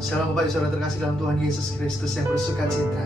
Shalom Bapak Ibu Saudara terkasih dalam Tuhan Yesus Kristus yang bersuka cita,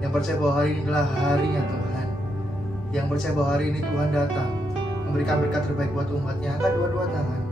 yang percaya bahwa hari ini adalah harinya Tuhan, yang percaya bahwa hari ini Tuhan datang memberikan berkat terbaik buat umatnya. Angkat dua-dua tangan,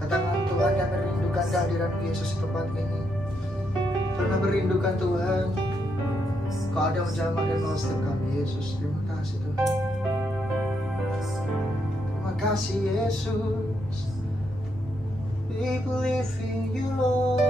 katakan, Tuhan, kami merindukan kehadiran Yesus di tempat ini. Karena merindukan Tuhan, Kau ada menjamah dan menolong setiap kami. Yesus, terima kasih Tuhan. Terima kasih Yesus. We believe in you, Lord.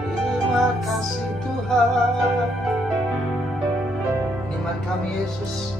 Terima kasih Tuhan. Iman kami Yesus.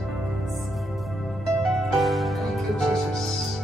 Thank you Jesus.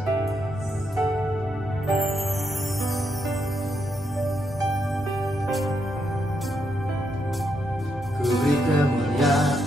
Ku beri kemuliaan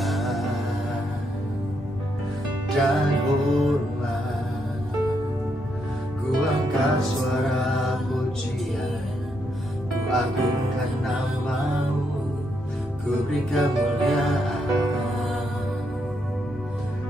dan hormat, ku angkat suara pujian, ku agungkan nama-Mu. Ku beri kemuliaan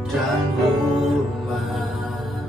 dan hormat,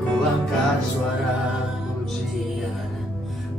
ku angkat suara pujian,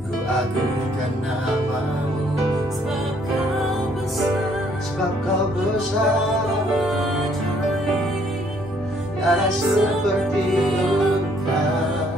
ku agungkan nama-Mu. Sebab Kau besar, tiada seperti Engkau,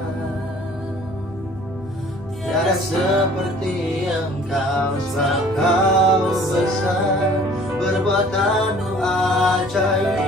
tiada seperti Engkau. Sebab Kau besar, perbuatan-Mu ajaib,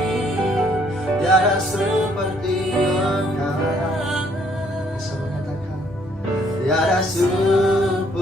tiada seperti Engkau. Bisa menyatakan, tiada seperti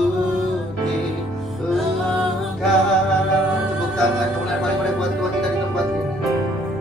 Engkau. Tepuk tangan kemuliaan paling buat Tuhan kita di tempat ini.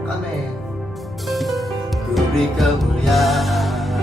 Amin. Ku beri kemuliaan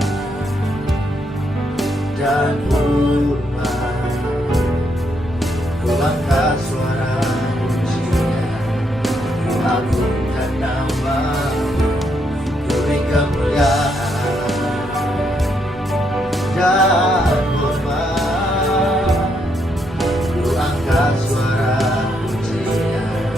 dan hormat, ku angkat suara pujian, ku agungkan nama-Mu. Ku beri kemuliaan dan hormat, ku angkat suara pujian,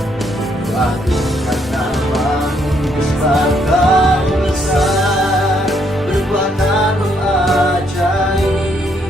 ku agungkan nama-Mu. Sebab Kau besar, perbuatan-Mu ajaib,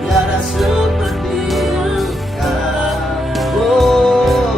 tiada seperti Engkau. Oh,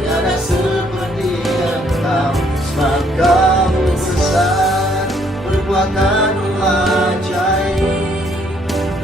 tiada seperti Engkau. Sebab Kau besar, perbuatan-Mu ajaib,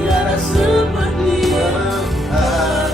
tiada seperti Engkau.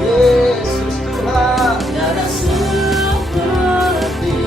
Yesus Tuhan, tiada seperti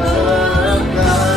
Engkau.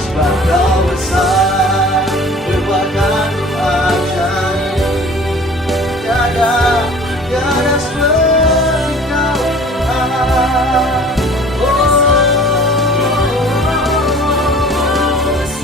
Sebab Kau besar, perbuatan-Mu ajaib, tiada seperti Kau.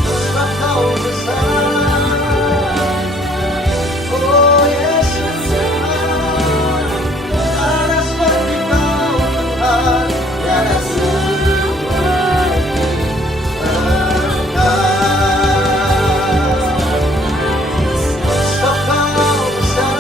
Sebab Kau besar, oh Yesus Tuhan, tiada seperti Kau Tuhan, tiada seperti Engkau. Sebab Kau besar,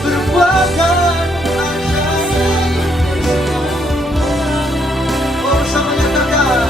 perbuatan-Mu ajaib. Oh, bersama nyatakan,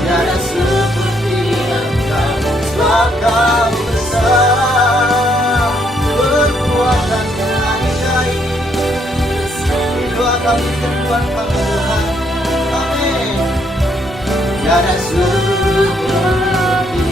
tiada seperti Engkau. Sebab Kau besar, perbuatan-Mu ajaib. Doa kami Tuhan kami Tuhan. Amin. Tiada seperti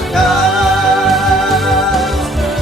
Engkau.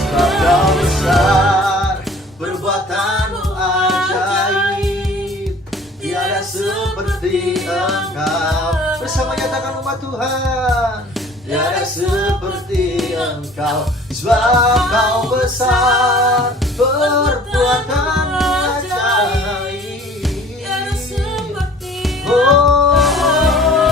Sebab Kau besar, perbuatan-Mu ajaib, tiada seperti Engkau. Bersama nyatakan umat Tuhan, tiada seperti Engkau. Sebab Kau besar, perbuatan-Mu ajaib, tiada seperti oh,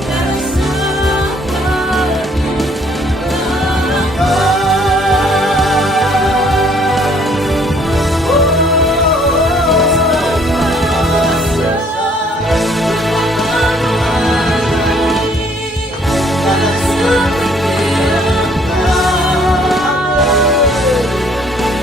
tiada seperti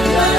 tiada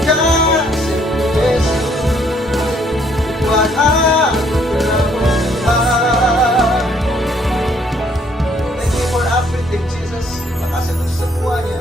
kasih Yesus, buat aku terlalu Tuhan. Thank you for everything Jesus. Terima kasih untuk semuanya.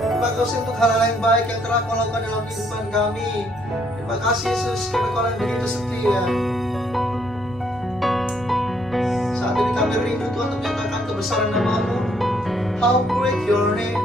Terima kasih untuk hal-hal yang baik yang telah Kau lakukan dalam kehidupan kami. Terima kasih Yesus, karena Kau yang begitu setia. Saat ini kami rindu Tuhan untuk menyatakan kebesaran nama-Mu. How great your name,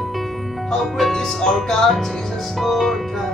how great is our God, Jesus Lord God.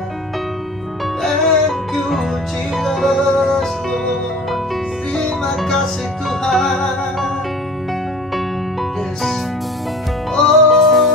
Thank you Jesus Lord. Terima kasih Tuhan. Yes. Oh,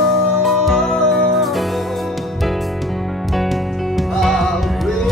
how great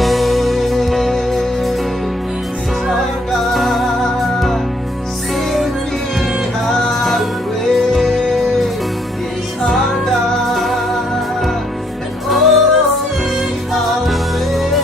is our God. Sing with me, how great is our God. And oh, sing how great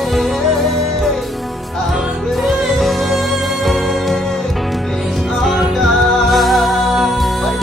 is our God. Mari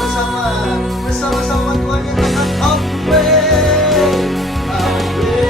bersama-sama Tuhan nyatakan how great is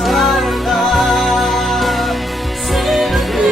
our God. Sing with me,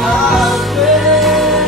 how great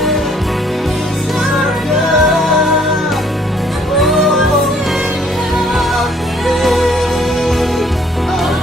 is our God. Oh, sing how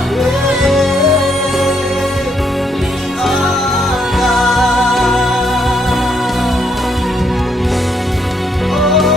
great is our God. Oh,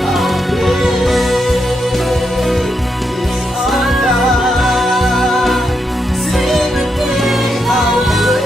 how great is our God. Sing with me, how great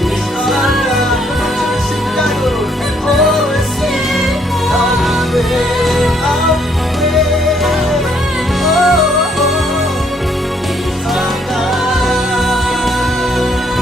is our God. Come on, church, sing together. Oh, sing how great, how great, oh, is our God.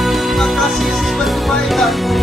Terima kasih Yesus buat kebaikan-Mu.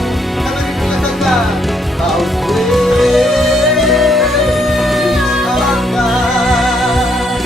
Kami rindu katakan, how great is our God.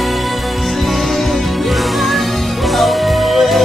Sing with me, how great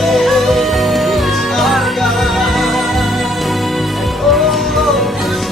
is our God. And oh, sing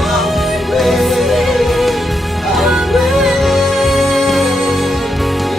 how great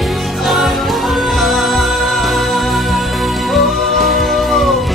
is our God. Oh,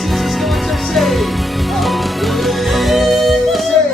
Jesus, come on, church, say, how great, say,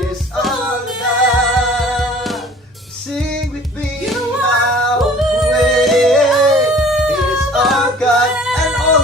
is our God. Sing with me, how great is our God. And all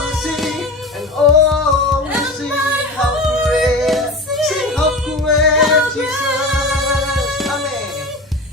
will sing how great, sing how great, Jesus, amen,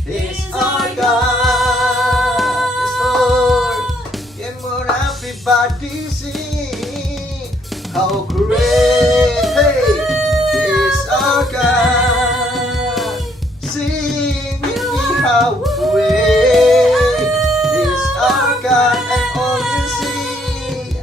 is our God. Yes, Lord. Come on, everybody sing how great, hey, is our God. Sing with me, how great is our God. And all will sing,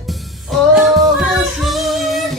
all will sing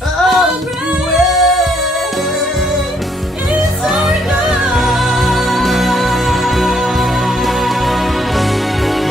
how great is our God.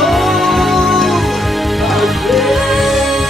Oh, how great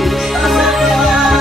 is our God.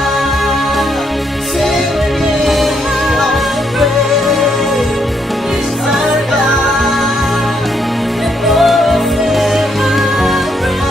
Sing with me, how great is our God. And oh, sing how great,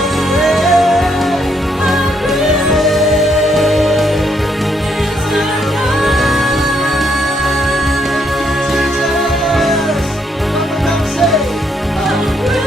how great is our God. Jesus, one more time, say, how great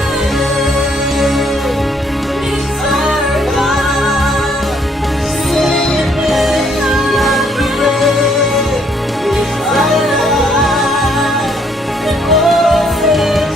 is our God. Sing with me, how great is our God. And oh, sing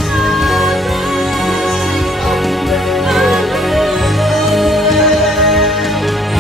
how great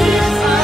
is our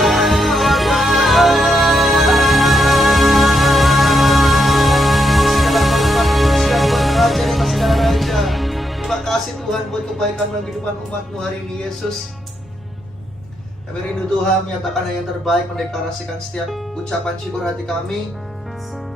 God. Terima kasih Tuhan buat kebaikan dalam kehidupan umat-Mu hari ini Yesus. Kami rindu Tuhan menyatakan yang terbaik, mendeklarasikan setiap ucapan syukur hati kami.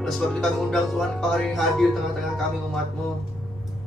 Oleh sebab itu kami undang Tuhan Kau hari ini hadir tengah-tengah kami umat-Mu.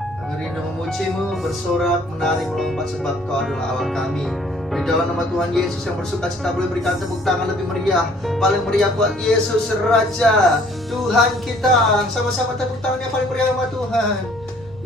Kami rindu memuji-Mu, bersorak, menari, melompat sebab Kau adalah Allah kami. Di dalam nama Tuhan Yesus yang bersuka cita boleh berikan tepuk tangan lebih meriah. Paling meriah buat Yesus Raja Tuhan kita. Sama-sama tepuk tangan yang paling meriah buat Tuhan. Tuhan.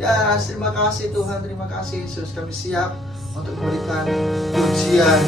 Ya, terima kasih Tuhan, terima kasih Yesus. Kami siap untuk memberikan pujian,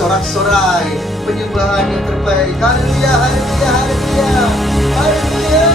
sorak-sorai, penyembahan yang terbaik. Haleluya, haleluya, haleluya, haleluya.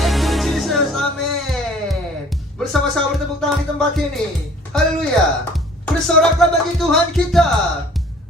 Thank you Jesus, amin. Bersama-sama bertepuk tangan di tempat ini. Haleluya. Bersoraklah bagi Tuhan kita.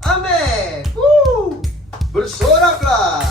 Amin. Bersoraklah.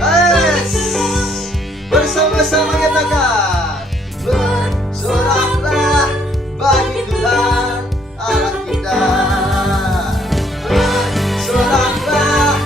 Yes. Bersama-sama katakan, bersoraklah bagi Tuhan Allah kita. Bersoraklah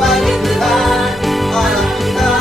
bagi Tuhan Allah kita.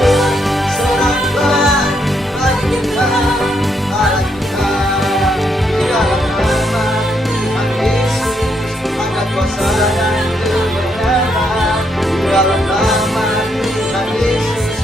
Bersoraklah bagi Tuhan Allah kita. Di dalam nama Tuhan Yesus ada kuasa dan kebenaran. Di dalam nama Tuhan Yesus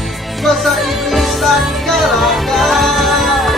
kuasa iblis tak dikalahkan.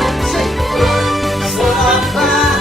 Bersoraklah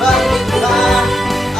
bagi Tuhan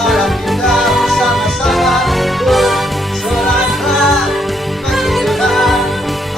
Allah kita. Bersama-sama bersoraklah bagi Tuhan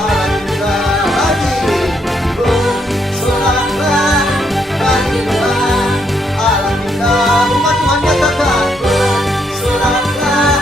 Allah kita. Lagi bersoraklah bagi Tuhan Allah kita. Umat Tuhan katakan, bersoraklah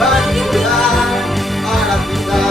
bagi Tuhan Allah kita.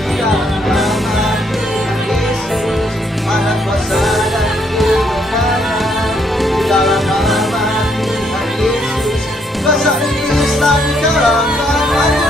Di dalam nama Tuhan Yesus ada kuasa dan kebenaran. Di dalam nama Tuhan Yesus kuasa iblis tak dikalahkan.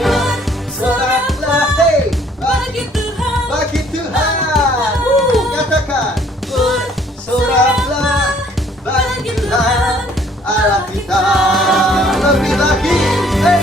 Bersoraklah, hey, Bagi Tuhan, bagi Tuhan. Katakan, bersoraklah bagi Tuhan Allah kita. Lebih lagi, hey,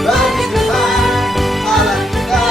bagi Tuhan Allah kita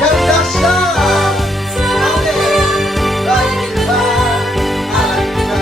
yang dahsyat. Amin. Bagi Tuhan Allah kita.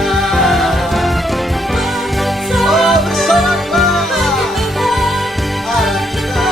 Oh, bersoraklah Allah kita.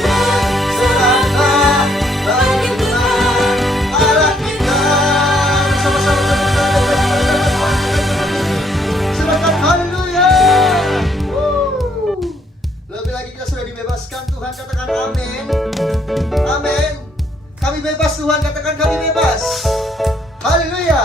Bersoraklah bagi Tuhan Allah kita. Sama-sama silakan, haleluya. Lebih lagi kita sudah dibebaskan Tuhan, katakan amin. Amin. Kami bebas Tuhan, katakan kami bebas. Haleluya.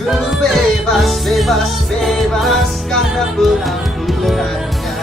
Ku bebas, bebas, bebas karena pengampunannya.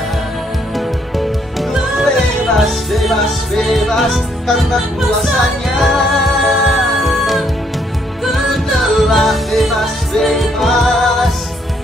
Ku bebas, bebas, bebas karena kuasanya. Ku telah bebas, bebas,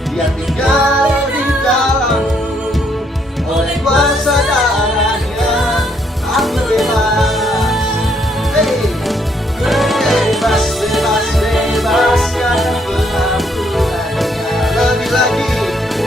Dia tinggal di dalamku. Oleh kuasa darahnya aku bebas. Hey, ku bebas, bebas, bebas karena pengampunannya. Lebih lagi, ku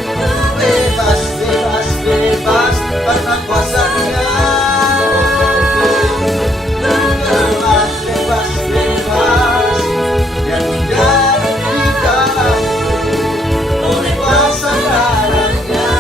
bebas, bebas, bebas karena kuasa-Nya. Ku telah bebas, bebas, Dia tinggal di dalamku. Oleh kuasa darahnya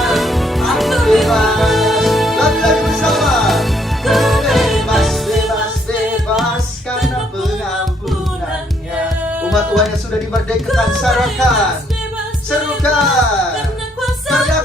aku bebas. Lagi-lagi bersama. Ku bebas, bebas, bebas karena pengampunannya. Umat Tuhan yang sudah dimerdekakan, sarankan, serukan, karena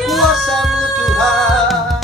kuasa-Mu Tuhan.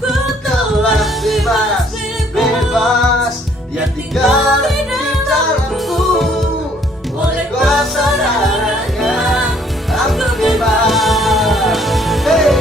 Ku telah bebas, bebas, Dia tinggal di dalamku. Oleh kuasa darahnya aku bebas. Hey,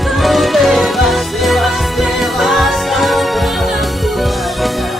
ku bebas, bebas, bebas karena pengampunannya.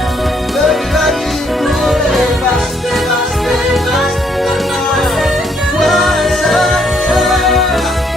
Lebih lagi, ku bebas, bebas, bebas karena kuasa-Nya. Ku telah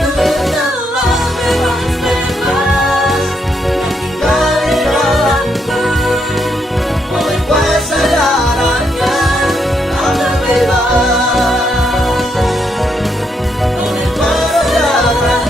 bebas, bebas, tinggal di dalamku. Oleh kuasa darahnya aku bebas. Oleh kuasa darahnya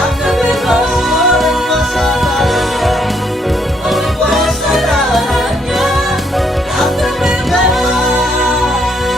aku bebas. Oleh kuasa darahnya, oleh kuasa darahnya aku bebas.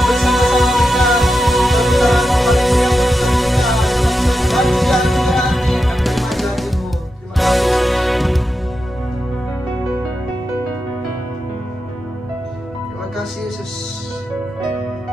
Bersama-sama kita berjalan melalui yang bersama. Kami jalan berani menerima janji-Mu. Terima kasih. Terima kasih Yesus.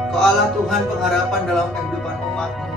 Kau Allah Tuhan pengharapan dalam kehidupan umat-Mu.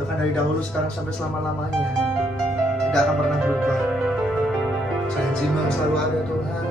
Bahkan dari dahulu, sekarang, sampai selama-lamanya. tidak akan pernah berubah. Janji-Mu yang selalu ada Tuhan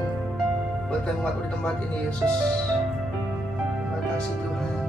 buat kami umat di tempat ini Yesus. Terima kasih Tuhan.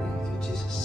Thank you Jesus.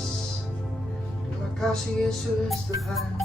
Terima kasih Yesus Tuhan.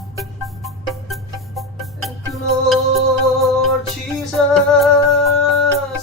Thank you Lord Jesus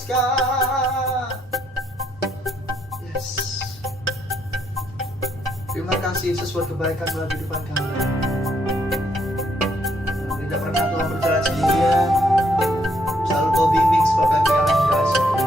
God. Yes. Terima kasih Yesus buat kebaikan dalam kehidupan kami. Tidak pernah Tuhan berjalan sendirian. Selalu Kau bimbing sebab kami akan berjalan sendirian.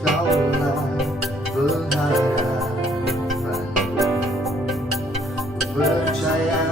Kaulah pengharapanku, ku percaya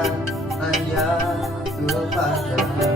hanya kepadamu.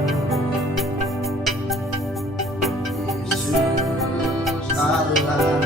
Yesus Allah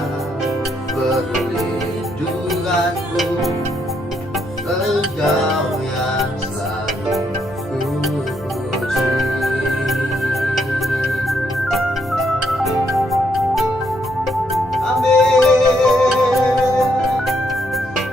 perlindunganku, Engkau yang selalu kupuji. Amin.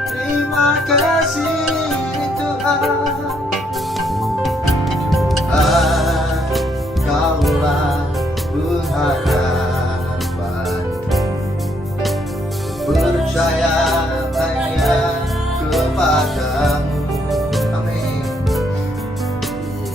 Terima kasih Tuhan. Tuhan, Kaulah pengharapanku, percaya hanya kepadamu. Amin.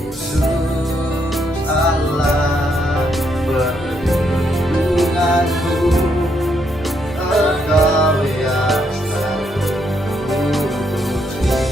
Yesus Allah perlindunganku, Engkau yang selalu kupuji.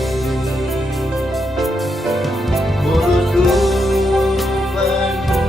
Mulutku penuh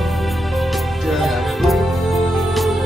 dengan pujian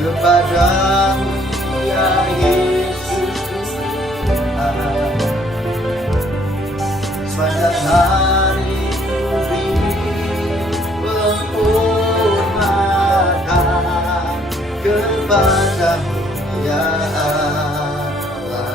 kepadamu ya Yesus Tuhan. Sepanjang hari ku beri penghormatan kepadamu ya Allah.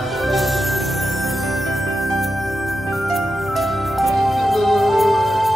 Thank you Lord.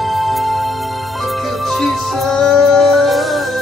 Thank you Jesus.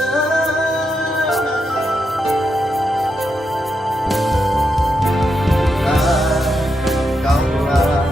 Kaulah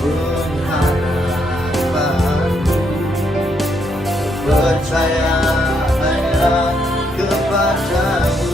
pengharapanku, percaya hanya kepadamu.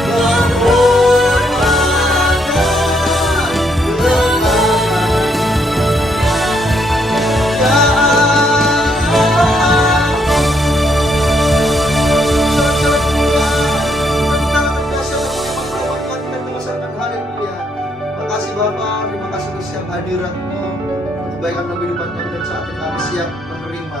dalam kehidupan kami dan saat ini kami siap menerima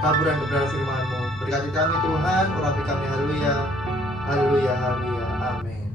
taburan kebenaran firman-Mu. Berkati kami Tuhan, urapi kami, haleluya, haleluya, haleluya, amin.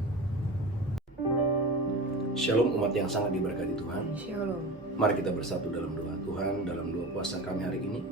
Shalom umat yang sangat diberkati Tuhan. Shalom. Mari kita bersatu dalam doa. Tuhan, dalam doa puasa kami hari ini,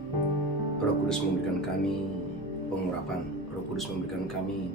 Roh Kudus memberikan kami pengurapan, Roh Kudus memberikan kami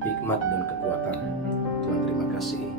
hikmat dan kekuatan. Tuhan, terima kasih.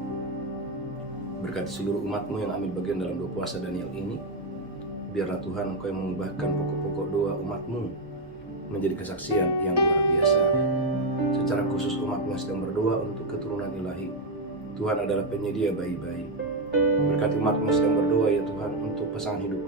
Berkati seluruh umat-Mu yang ambil bagian dalam doa puasa Daniel ini. Biarlah Tuhan Engkau yang mengubahkan pokok-pokok doa umat-Mu menjadi kesaksian yang luar biasa. Secara khusus umat-Mu yang sedang berdoa untuk keturunan ilahi. Tuhan adalah penyedia bayi-bayi. Berkati umat-Mu yang sedang berdoa ya Tuhan untuk pasangan hidup.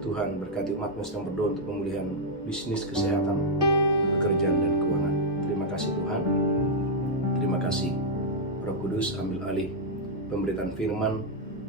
Tuhan berkati umat-Mu yang sedang berdoa untuk pemulihan bisnis, kesehatan, pekerjaan dan keuangan. Terima kasih Tuhan. Terima kasih Roh Kudus, ambil alih pemberitaan firman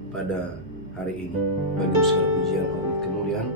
pada hari ini. Bagi segala pujian, hormat, kemuliaan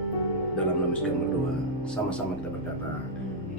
dalam nama Yesus kami berdoa. Sama-sama kita berkata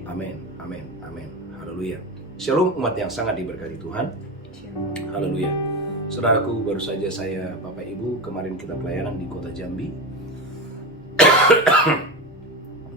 amin, amin, amin. Haleluya. Shalom umat yang sangat diberkati Tuhan. Haleluya. Saudaraku, baru saja saya Bapak Ibu kemarin kita pelayanan di kota Jambi.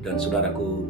Dan saudaraku,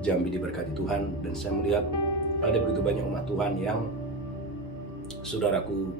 Jambi diberkati Tuhan. Dan saya melihat ada begitu banyak umat Tuhan yang saudaraku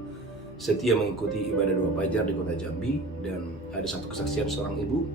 setia mengikuti ibadah doa fajar di kota Jambi. Dan ada satu kesaksian seorang ibu.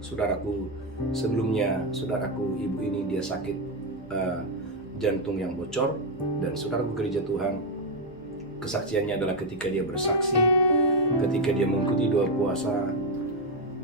Saudaraku, sebelumnya saudaraku ibu ini dia sakit jantung yang bocor. Dan saudaraku gereja Tuhan, kesaksiannya adalah ketika dia bersaksi, ketika dia mengikuti doa puasa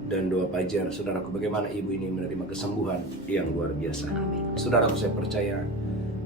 dan doa fajar. Saudaraku, bagaimana ibu ini menerima kesembuhan yang luar biasa. Amin. Saudaraku, saya percaya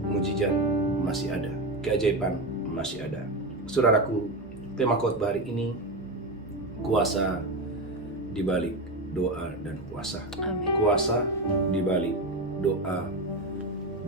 mujizat masih ada, keajaiban masih ada. Saudaraku, tema khotbah hari ini, kuasa di balik doa dan puasa. Amin. Kuasa di balik doa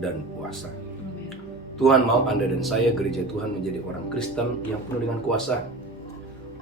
dan puasa. Amin. Tuhan mau Anda dan saya, gereja Tuhan, menjadi orang Kristen yang penuh dengan kuasa.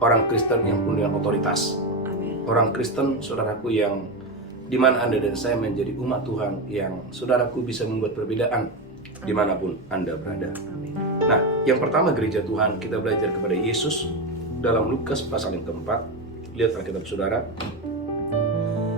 Orang Kristen yang penuh dengan otoritas. Amin. Orang Kristen, saudaraku, yang dimana Anda dan saya menjadi umat Tuhan yang saudaraku bisa membuat perbedaan dimanapun Anda berada. Amin. Nah, yang pertama gereja Tuhan, kita belajar kepada Yesus dalam Lukas pasal yang keempat. Lihat Alkitab saudara.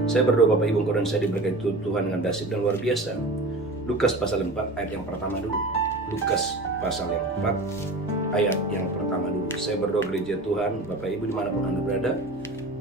Saya berdoa Bapak Ibu Engkau dan saya diberkati Tuhan dengan dahsyat dan luar biasa. Lukas pasal 4 ayat yang pertama dulu. Lukas pasal yang 4 ayat yang pertama dulu. Saya berdoa gereja Tuhan, Bapak Ibu dimanapun Anda berada,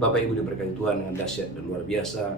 Bapak Ibu diberkati Tuhan dengan dahsyat dan luar biasa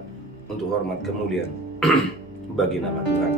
untuk hormat kemuliaan bagi nama Tuhan.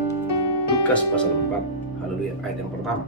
Lukas pasal 4, haleluya, ayat yang pertama.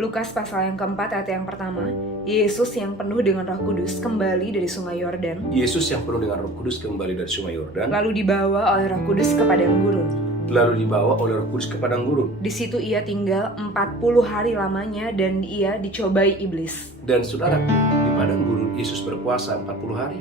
Lukas pasal yang keempat ayat yang pertama. Yesus yang penuh dengan Roh Kudus kembali dari sungai Yordan. Yesus yang penuh dengan Roh Kudus kembali dari sungai Yordan. Lalu dibawa oleh Roh Kudus ke padang gurun. Lalu dibawa oleh Roh Kudus ke padang gurun. Di situ ia tinggal 40 hari lamanya dan ia dicobai iblis. Dan saudara, di padang gurun Yesus berpuasa 40 hari.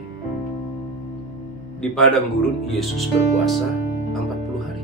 Di padang gurun Yesus berpuasa 40 hari.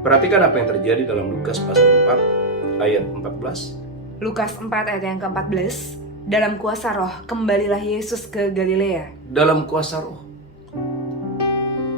Perhatikan apa yang terjadi dalam Lukas pasal 4 ayat 14. Lukas 4 ayat yang ke-14. Dalam kuasa roh kembalilah Yesus ke Galilea. Dalam kuasa roh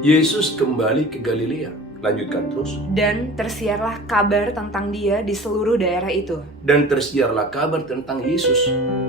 Yesus kembali ke Galilea. Lanjutkan terus. Dan tersiarlah kabar tentang dia di seluruh daerah itu. Dan tersiarlah kabar tentang Yesus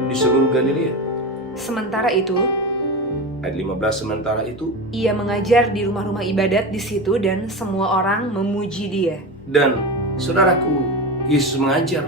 di seluruh Galilea. Sementara itu, Ayat 15, sementara itu ia mengajar di rumah-rumah ibadat di situ dan semua orang memuji dia. dan saudaraku, Yesus mengajar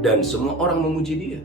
dan semua orang memuji dia.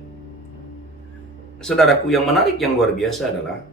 Saudaraku, yang menarik yang luar biasa adalah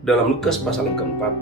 dalam Lukas pasal yang keempat,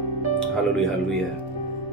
haleluya, haleluya,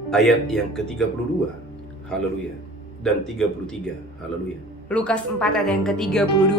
ayat yang ke-32, haleluya, dan 33, haleluya. Lukas 4 ayat yang ke-32,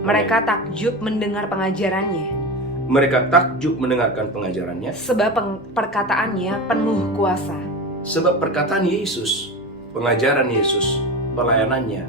mereka takjub mendengar pengajarannya, Mereka takjub mendengarkan pengajarannya, sebab perkataannya penuh kuasa. sebab perkataan Yesus, pengajaran Yesus, pelayanannya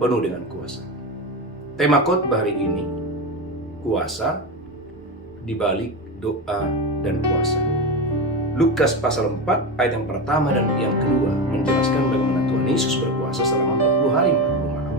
penuh dengan kuasa. Tema khotbah hari ini, kuasa di balik doa dan puasa. Lukas pasal 4 ayat yang pertama dan yang kedua menjelaskan bagaimana Tuhan Yesus berpuasa selama 40 hari 40 malam.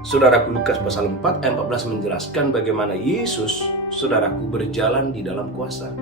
Saudaraku, Lukas pasal 4 ayat 14 menjelaskan bagaimana Yesus, saudaraku, berjalan di dalam kuasa.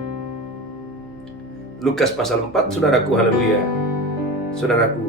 Lukas pasal 4, saudaraku, haleluya, saudaraku,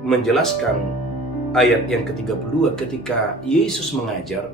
menjelaskan ayat yang ke-32 ketika Yesus mengajar,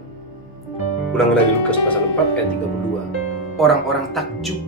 Ulangi lagi Lukas pasal 4 ayat 32. Orang-orang takjub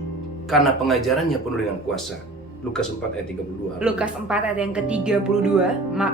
karena pengajarannya penuh dengan kuasa. Lukas 4 ayat 32. Lukas 4 ayat yang ke-32,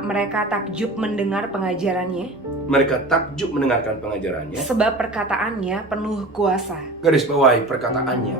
mereka takjub mendengar pengajarannya, Mereka takjub mendengarkan pengajarannya. sebab perkataannya penuh kuasa. Garis bawahi, perkataannya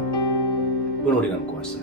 penuh dengan kuasa.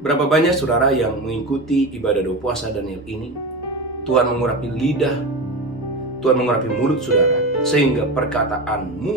Berapa banyak saudara yang mengikuti ibadah doa puasa Daniel ini, Tuhan mengurapi lidah, Tuhan mengurapi mulut saudara, sehingga perkataanmu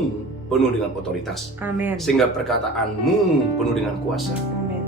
penuh dengan otoritas, Amin. sehingga perkataanmu penuh dengan kuasa. Amin.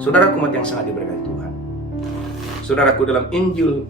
Saudara umat yang sangat diberkati Tuhan, saudaraku, dalam Injil,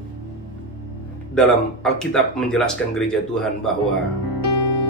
dalam Alkitab menjelaskan gereja Tuhan bahwa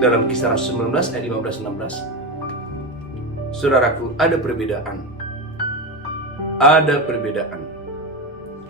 dalam Kisah 19 ayat 15-16, saudaraku, ada perbedaan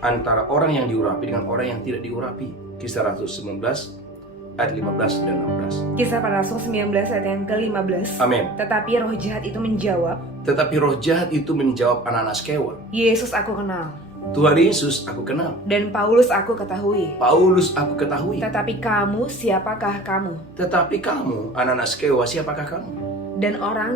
antara orang yang diurapi dengan orang yang tidak diurapi. Kisah Rasul 19 ayat 15 dan 16. Kisah para Rasul 19 ayat yang ke-15. Amin. Tetapi roh jahat itu menjawab, Tetapi roh jahat itu menjawab anak-anak Skewa, Yesus aku kenal, Tuhan Yesus aku kenal, dan Paulus aku ketahui. Paulus aku ketahui. Tetapi kamu, siapakah kamu? Tetapi kamu, anak-anak Skewa, siapakah kamu? Dan orang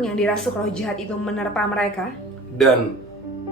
yang dirasuk roh jahat itu menerpa mereka, Dan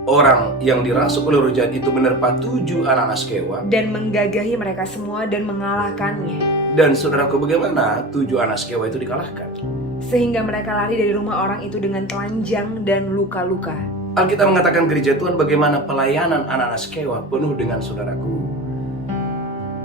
orang yang dirasuk oleh roh jahat itu menerpa 7 anak-anak Skewa. dan menggagahi mereka semua dan mengalahkannya, Dan saudaraku, bagaimana 7 anak Skewa itu dikalahkan? sehingga mereka lari dari rumah orang itu dengan telanjang dan luka-luka. Alkitab mengatakan gereja Tuhan bagaimana pelayanan anak-anak Skewa penuh dengan, saudaraku,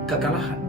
kekalahan.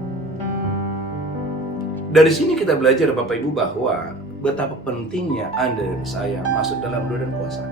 Dari sini kita belajar Bapak Ibu bahwa betapa pentingnya Anda dan saya masuk dalam doa dan puasa.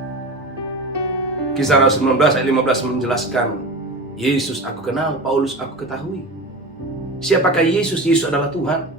Kisah Rasul 19 ayat 15 menjelaskan, Yesus aku kenal, Paulus aku ketahui. Siapakah Yesus? Yesus adalah Tuhan.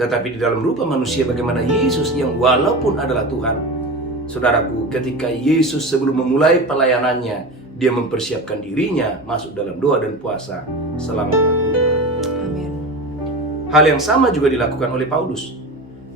Tetapi di dalam rupa manusia bagaimana Yesus yang walaupun adalah Tuhan, saudaraku, ketika Yesus sebelum memulai pelayanannya, dia mempersiapkan dirinya masuk dalam doa dan puasa selama 40 hari. Amin. Hal yang sama juga dilakukan oleh Paulus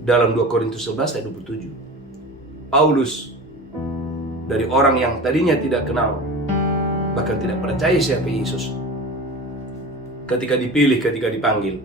dalam 2 Korintus 11 ayat 27. Paulus dari orang yang tadinya tidak kenal, bahkan tidak percaya siapa Yesus, ketika dipilih, ketika dipanggil,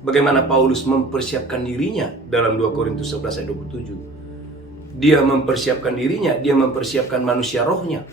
bagaimana Paulus mempersiapkan dirinya dalam 2 Korintus 11 ayat 27. Dia mempersiapkan dirinya, dia mempersiapkan manusia rohnya,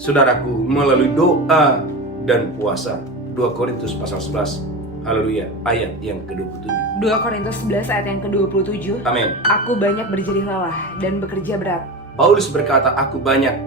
saudaraku, melalui doa dan puasa. 2 Korintus pasal 11, haleluya, ayat yang ke-27. 2 Korintus 11 ayat yang ke-27. Amin. Aku banyak berjerih lelah dan bekerja berat. Paulus berkata, aku banyak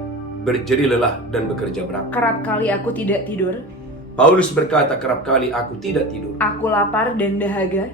berjerih lelah dan bekerja berat. Kerap kali aku tidak tidur. Paulus berkata, kerap kali aku tidak tidur. Aku lapar dan dahaga.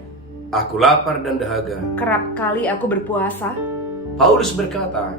Aku lapar dan dahaga. Kerap kali aku berpuasa. Paulus berkata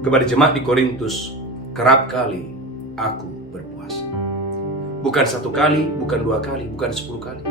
kepada jemaat di Korintus, kerap kali aku berpuasa. Bukan 1 kali, bukan 2 kali, bukan 10 kali.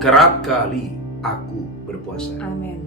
Kerap kali aku berpuasa. Amin.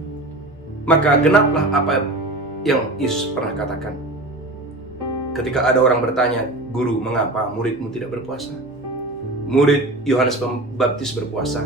Maka genaplah apa yang Yesus pernah katakan. Ketika ada orang bertanya, Guru, mengapa muridmu tidak berpuasa? Murid Yohanes Pembaptis berpuasa.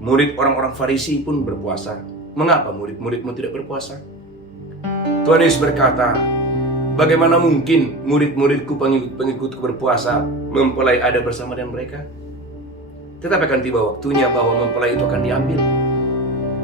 Murid orang-orang Farisi pun berpuasa. Mengapa murid-muridmu tidak berpuasa? Tuhan Yesus berkata, bagaimana mungkin murid-muridku, pengikut-pengikutku berpuasa, mempelai ada bersama dengan mereka? Tetapi akan tiba waktunya bahwa mempelai itu akan diambil.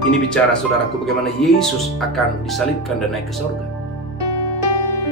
Ini bicara, saudaraku, bagaimana Yesus akan disalibkan dan naik ke surga.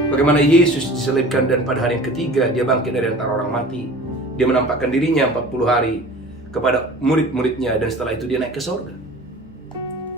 Bagaimana Yesus disalibkan dan pada hari yang ketiga dia bangkit dari antara orang mati. Dia menampakkan dirinya 40 hari kepada murid-muridnya dan setelah itu dia naik ke surga.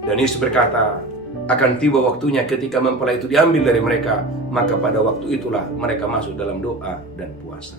Dan Yesus berkata, akan tiba waktunya ketika mempelai itu diambil dari mereka, maka pada waktu itulah mereka masuk dalam doa dan puasa.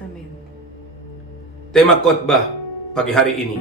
Amin. Tema khotbah pagi hari ini,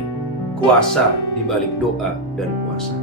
kuasa di balik doa dan puasa.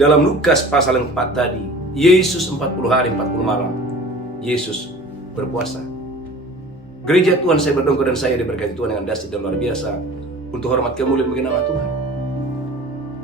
Dalam Lukas pasal yang 4 tadi, Yesus 40 hari 40 malam, Yesus berpuasa. Gereja Tuhan, saya berdoa dan saya diberkati Tuhan dengan dahsyat dan luar biasa untuk hormat kemuliaan bagi nama Tuhan.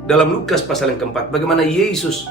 Dalam Lukas pasal yang keempat, bagaimana Yesus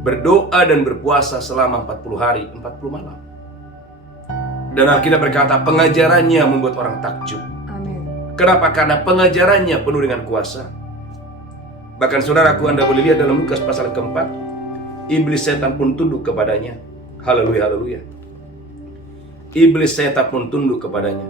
berdoa dan berpuasa selama 40 hari 40 malam. Dan Alkitab berkata pengajarannya membuat orang takjub. Amin. Kenapa? Karena pengajarannya penuh dengan kuasa. Bahkan saudaraku, Anda boleh lihat dalam Lukas pasal keempat, iblis setan pun tunduk kepadanya. Haleluya, haleluya. Iblis setan pun tunduk kepadanya.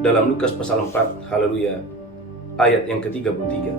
Dalam Lukas pasal 4, haleluya, ayat yang ke-33.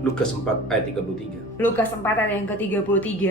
Lukas 4 ayat 33. Lukas 4 ayat yang ke-33,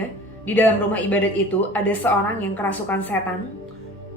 di dalam rumah ibadat itu ada seorang yang kerasukan setan,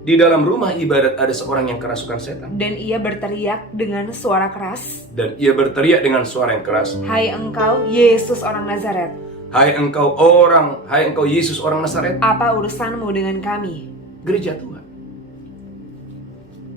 Di dalam rumah ibadat ada seorang yang kerasukan setan. dan ia berteriak dengan suara keras, Dan ia berteriak dengan suara yang keras, "Hai engkau, Yesus orang Nazaret, Hai engkau Yesus orang Nazaret." apa urusanmu dengan kami?" Gereja Tuhan,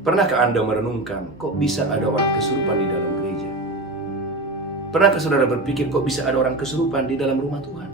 pernahkah Anda merenungkan, kok bisa ada orang kesurupan di dalam gereja? Pernahkah saudara berpikir, kok bisa ada orang kesurupan di dalam rumah Tuhan?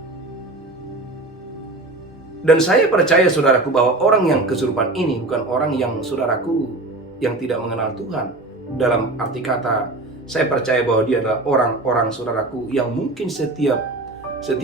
Dan saya percaya saudaraku bahwa orang yang kesurupan ini bukan orang yang saudaraku yang tidak mengenal Tuhan. Dalam arti kata, saya percaya bahwa dia adalah orang-orang saudaraku yang mungkin setiap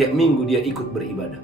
minggu dia ikut beribadah.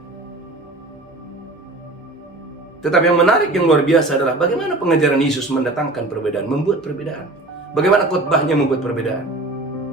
Tetapi yang menarik, yang luar biasa adalah bagaimana pengajaran Yesus mendatangkan perbedaan, membuat perbedaan. Bagaimana khotbahnya membuat perbedaan.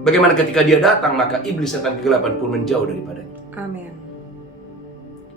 Bagaimana ketika dia datang, maka iblis setan kegelapan pun menjauh daripadanya. Amin.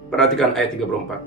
Perhatikan ayat 34.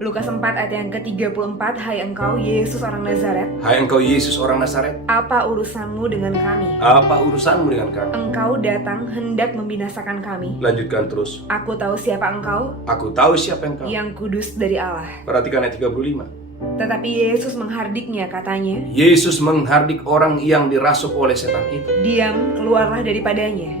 Lukas 4 ayat yang ke-34, "Hai engkau, Yesus orang Nazaret, Hai engkau Yesus orang Nazaret, apa urusanmu dengan kami? apa urusanmu dengan kami? Engkau datang hendak membinasakan kami. Lanjutkan terus. Aku tahu siapa engkau, Aku tahu siapa engkau. yang kudus dari Allah." Perhatikan ayat 35. Tetapi Yesus menghardiknya, katanya, Yesus menghardik orang yang dirasuk oleh setan itu. "Diam, keluarlah daripadanya."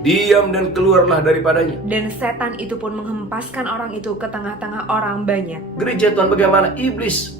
Diam dan keluarlah daripadanya. Dan setan itu pun menghempaskan orang itu ke tengah-tengah orang banyak. Gereja Tuhan, bagaimana iblis,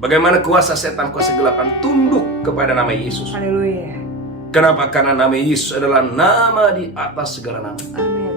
bagaimana kuasa setan, kuasa kegelapan tunduk kepada nama Yesus. Haleluya. Kenapa? Karena nama Yesus adalah nama di atas segala nama. Amin.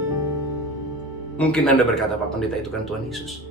Mungkin Anda berkata, "Pak Pendeta, itu kan Tuhan Yesus."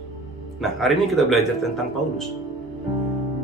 Nah, hari ini kita belajar tentang Paulus.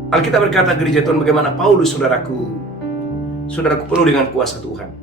Alkitab berkata, gereja Tuhan, bagaimana Paulus, saudaraku penuh dengan kuasa Tuhan.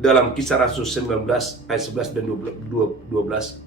Dalam Kisah Rasul 19 ayat 11 dan 12,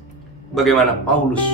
bagaimana Paulus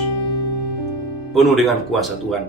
penuh dengan kuasa Tuhan.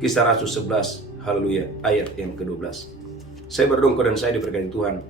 Kisah Rasul 11, haleluya, ayat yang ke-12. Saya berdongkol dan saya diberkati Tuhan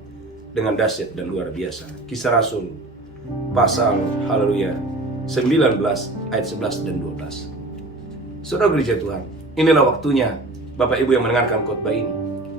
dengan dahsyat dan luar biasa. Kisah Rasul pasal, haleluya, 19 ayat 11 dan 12. Saudara gereja Tuhan, inilah waktunya Bapak Ibu yang mendengarkan khotbah ini.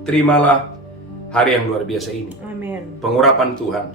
Terimalah hari yang luar biasa ini. Amin. Pengurapan Tuhan.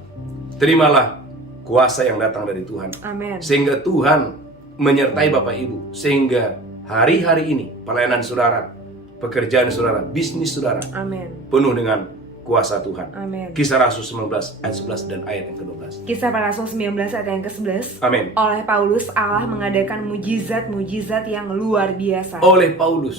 Terimalah kuasa yang datang dari Tuhan. Amin. Sehingga Tuhan menyertai Bapak Ibu. Sehingga hari-hari ini pelayanan saudara, pekerjaan saudara, bisnis saudara Amin. penuh dengan kuasa Tuhan. Amin. Kisah Rasul 19 ayat 11 dan ayat yang ke-12. Kisah para Rasul 19 ayat yang ke-11. Amin. Oleh Paulus, Allah mengadakan mujizat-mujizat yang luar biasa. Oleh Paulus,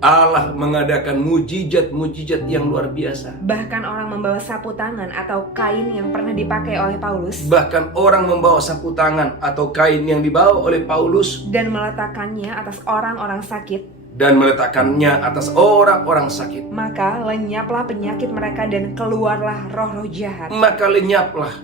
Allah mengadakan mujizat-mujizat yang luar biasa. Bahkan orang membawa sapu tangan atau kain yang pernah dipakai oleh Paulus Bahkan orang membawa sapu tangan atau kain yang dibawa oleh Paulus dan meletakkannya atas orang-orang sakit, dan meletakkannya atas orang-orang sakit. maka lenyaplah penyakit mereka dan keluarlah roh-roh jahat. Maka lenyaplah,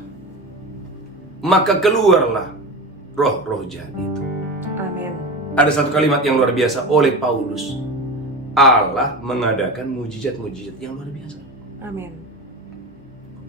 maka keluarlah roh-roh jahat itu. Amin. Ada satu kalimat yang luar biasa oleh Paulus. Allah mengadakan mujizat-mujizat yang luar biasa. Amin.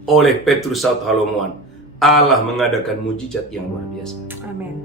Oleh Petrus Saud Halomuan, Allah mengadakan mujizat yang luar biasa. Amin.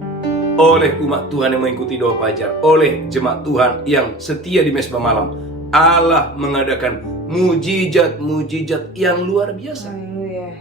Oleh umat Tuhan yang mengikuti doa fajar, oleh jemaat Tuhan yang setia di mesbah malam, Allah mengadakan mujizat-mujizat yang luar biasa. Haleluya.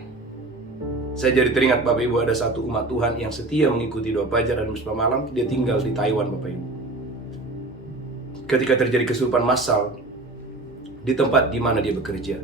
Saya jadi teringat Bapak Ibu, ada satu umat Tuhan yang setia mengikuti doa fajar dan mesbah malam. Dia tinggal di Taiwan, Bapak Ibu. Ketika terjadi kesurupan massal di tempat di mana dia bekerja,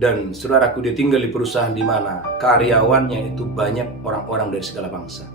dan saudaraku, dia tinggal di perusahaan di mana karyawannya itu banyak orang-orang dari segala bangsa.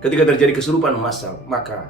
Ketika terjadi kesurupan massal, maka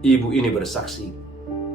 ibu ini bersaksi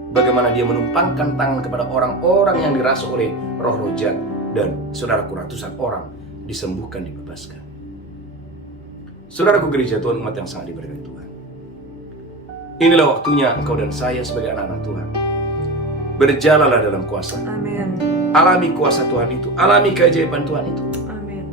bagaimana dia menumpangkan tangan kepada orang-orang yang dirasuk oleh roh-roh jahat, dan saudaraku, ratusan orang disembuhkan, dibebaskan. Saudaraku gereja Tuhan, umat yang sangat diberkati Tuhan, inilah waktunya engkau dan saya sebagai anak-anak Tuhan berjalanlah dalam kuasa. Amin. Alami kuasa Tuhan itu, alami keajaiban Tuhan itu. Amin.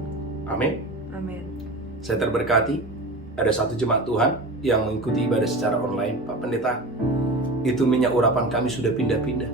Amin. Amin. Saya terberkati, ada satu jemaat Tuhan yang mengikuti ibadah secara online. Pak Pendeta, itu minyak urapan kami sudah pindah-pindah.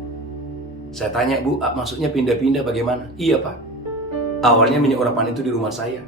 Saya tanya, Bu, maksudnya pindah-pindah bagaimana? Iya Pak, awalnya minyak urapan itu di rumah saya,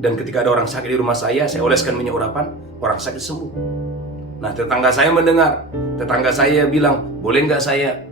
dan ketika ada orang sakit di rumah saya oleskan minyak urapan, orang sakit sembuh. Nah, tetangga saya mendengar, tetangga saya bilang, boleh nggak saya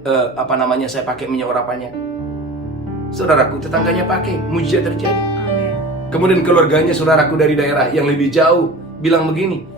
saya pakai minyak urapannya? Saudaraku, tetangganya pakai, mujizat terjadi. Amin. Kemudian keluarganya, saudaraku dari daerah yang lebih jauh bilang begini,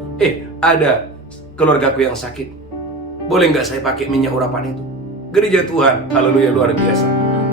ada keluargaku yang sakit, boleh nggak saya pakai minyak urapan itu? Gereja Tuhan, haleluya, luar biasa.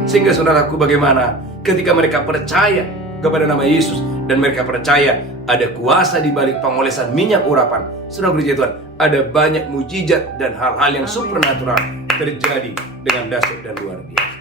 Sehingga saudaraku, bagaimana ketika mereka percaya kepada nama Yesus dan mereka percaya ada kuasa di balik pengolesan minyak urapan, saudara gereja Tuhan, ada banyak mujizat dan hal-hal yang supernatural terjadi dengan dahsyat dan luar biasa.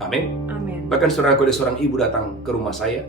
Amin. Amin. Bahkan saudaraku, ada seorang ibu datang ke rumah saya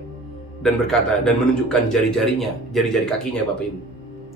dan berkata dan menunjukkan jari-jarinya, jari-jari kakinya, Bapak Ibu.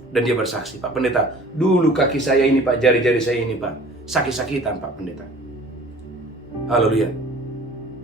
Dan dia bersaksi, Pak Pendeta, dulu kaki saya ini Pak, jari-jari saya ini Pak, sakit-sakitan Pak Pendeta. Haleluya.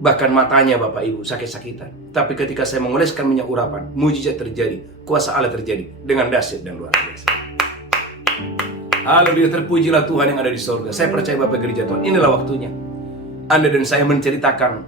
Bahkan matanya Bapak Ibu sakit-sakitan. Tapi ketika saya mengoleskan minyak urapan, mujizat terjadi, kuasa Allah terjadi dengan dahsyat dan luar biasa. Haleluya, terpujilah Tuhan yang ada di surga. Saya percaya Bapak Gereja Tuhan, inilah waktunya Anda dan saya menceritakan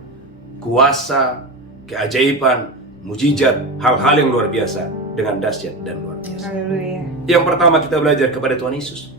kuasa, keajaiban, mujizat, hal-hal yang luar biasa dengan dahsyat dan luar biasa. Haleluya. Yang pertama kita belajar kepada Tuhan Yesus.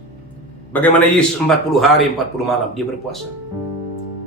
Bagaimana Yesus 40 hari 40 malam dia berpuasa.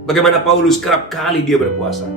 Bagaimana Paulus kerap kali dia berpuasa.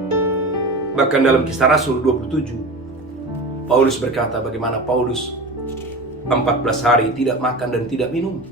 Bahkan dalam Kisah Rasul 27, Paulus berkata bagaimana Paulus 14 hari tidak makan dan tidak minum,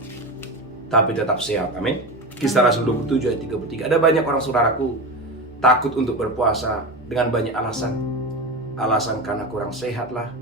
tapi tetap sehat. Amin. Kisah Rasul 27 ayat 33. Ada banyak orang saudaraku takut untuk berpuasa dengan banyak alasan. Alasan karena kurang sehat lah.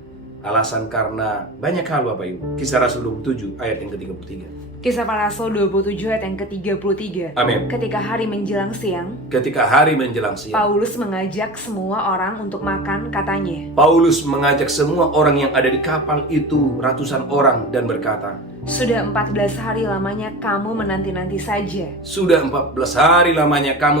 Alasan karena banyak hal Bapak Ibu. Kisah Rasul 27 ayat yang ke-33. Kisah Para Rasul 27 ayat yang ke-33. Amin. Ketika hari menjelang siang, Ketika hari menjelang siang, Paulus mengajak semua orang untuk makan, katanya. Paulus mengajak semua orang yang ada di kapal itu, ratusan orang, dan berkata, Sudah 14 hari lamanya kamu menanti-nanti saja. sudah 14 hari lamanya kamu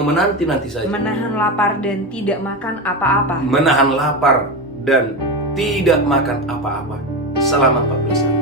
menanti-nanti saja. Menahan lapar dan tidak makan apa-apa. Menahan lapar dan tidak makan apa-apa selama 14 hari.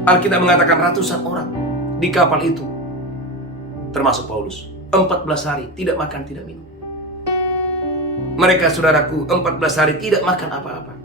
Alkitab mengatakan ratusan orang di kapal itu, termasuk Paulus, 14 hari tidak makan, tidak minum. Mereka saudaraku 14 hari tidak makan apa-apa.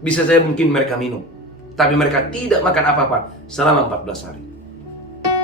Bisa saya mungkin mereka minum, tapi mereka tidak makan apa-apa selama 14 hari.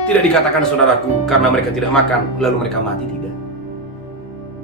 Tidak dikatakan saudaraku karena mereka tidak makan lalu mereka mati, tidak.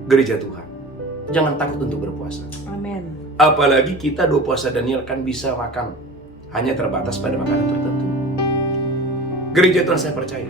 Gereja Tuhan, jangan takut untuk berpuasa. Amin. Apalagi kita 2 puasa Daniel kan bisa makan hanya terbatas pada makanan tertentu. Gereja Tuhan, saya percaya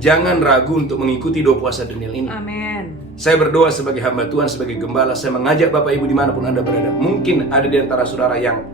jangan ragu untuk mengikuti 2 puasa Daniel ini. Amin. Saya berdoa sebagai hamba Tuhan, sebagai gembala, saya mengajak Bapak Ibu dimanapun Anda berada. Mungkin ada di antara saudara yang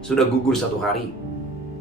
sudah gugur 1 hari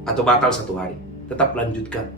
atau batal 1 hari. Tetap lanjutkan.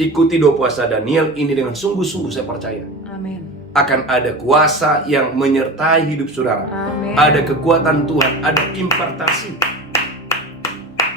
Ikuti 2 puasa Daniel ini dengan sungguh-sungguh, saya percaya Amin. akan ada kuasa yang menyertai hidup saudara. Amin. Ada kekuatan Tuhan, ada impartasi.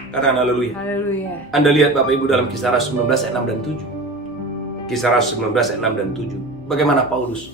Katakan haleluya. Haleluya. Anda lihat Bapak Ibu dalam Kisah Rasul 19 ayat 6 dan 7. Kisah Rasul 19 ayat 6 dan 7. Bagaimana Paulus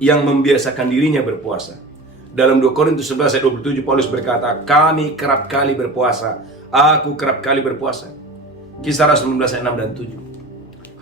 yang membiasakan dirinya berpuasa. Dalam 2 Korintus 11 ayat 27 Paulus berkata, kami kerap kali berpuasa. Aku kerap kali berpuasa. Kisah Rasul 19 ayat 6 dan 7.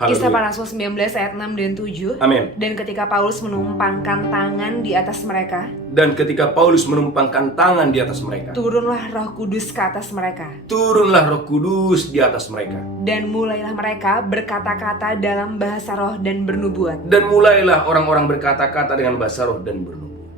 Kisah Haleluya. Para Rasul 19 ayat 6 dan 7. Amin. Dan ketika Paulus menumpangkan tangan di atas mereka, Dan ketika Paulus menumpangkan tangan di atas mereka, turunlah Roh Kudus ke atas mereka. turunlah Roh Kudus di atas mereka. Dan mulailah mereka berkata-kata dalam bahasa roh dan bernubuat. Dan mulailah orang-orang berkata-kata dengan bahasa roh dan bernubuat.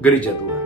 Gereja Tuhan,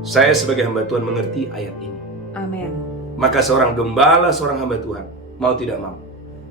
saya sebagai hamba Tuhan mengerti ayat ini. Amin. Maka seorang gembala, seorang hamba Tuhan, mau tidak mau,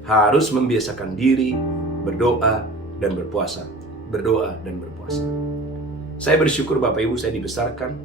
harus membiasakan diri berdoa dan berpuasa. Berdoa dan berpuasa. Saya bersyukur Bapak Ibu, saya dibesarkan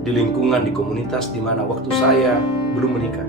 di lingkungan, di komunitas di mana waktu saya belum menikah.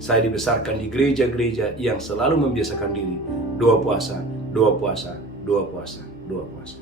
Saya dibesarkan di gereja-gereja yang selalu membiasakan diri 2 puasa, 2 puasa, 2 puasa, 2 puasa.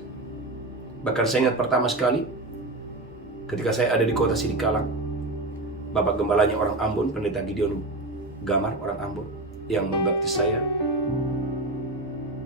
Bahkan saya ingat pertama sekali ketika saya ada di kota Sidikalang, Bapak gembalanya orang Ambon, Pendeta Gideon Gamar, orang Ambon, yang membaptis saya.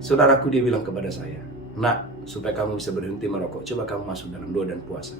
Saudaraku, dia bilang kepada saya, nak, supaya kamu bisa berhenti merokok, coba kamu masuk dalam doa dan puasa.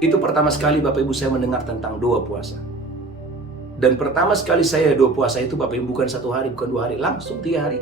Itu pertama sekali Bapak Ibu saya mendengar tentang 2 puasa. Dan pertama sekali saya 2 puasa itu Bapak Ibu bukan 1 hari, bukan 2 hari, langsung 3 hari.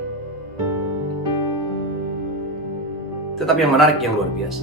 Tetapi yang menarik, yang luar biasa,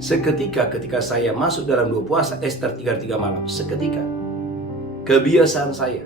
seketika ketika saya masuk dalam 2 puasa Ester 33 malam, seketika kebiasaan saya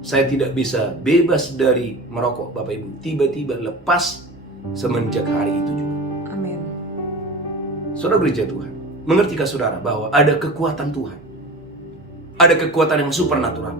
Saya tidak bisa bebas dari merokok, Bapak Ibu. Tiba-tiba lepas semenjak hari itu juga. Amin. Saudara gereja Tuhan, mengertikah saudara bahwa ada kekuatan Tuhan? Ada kekuatan yang supernatural.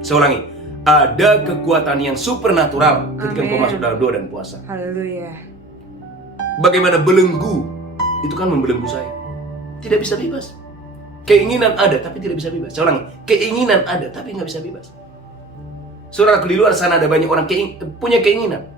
Saya ulangi, ada kekuatan yang supernatural ketika Amin. kau masuk dalam doa dan puasa. Haleluya. Bagaimana belenggu, itu kan membelenggu saya. Tidak bisa bebas. Keinginan ada, tapi tidak bisa bebas. Saya ulangi, keinginan ada, tapi nggak bisa bebas. Saudara, di luar sana ada banyak orang punya keinginan,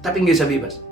tapi nggak bisa bebas.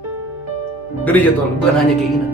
Gereja Tuhan bukan hanya keinginan.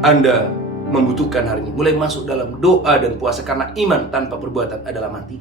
Anda membutuhkan hari ini mulai masuk dalam doa dan puasa, karena iman tanpa perbuatan adalah mati.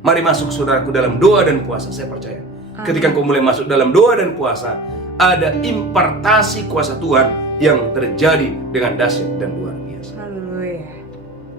Mari masuk saudaraku dalam doa dan puasa. Saya percaya ketika kau mulai masuk dalam doa dan puasa, ada impartasi kuasa Tuhan yang terjadi dengan dahsyat dan luar biasa. Haleluya.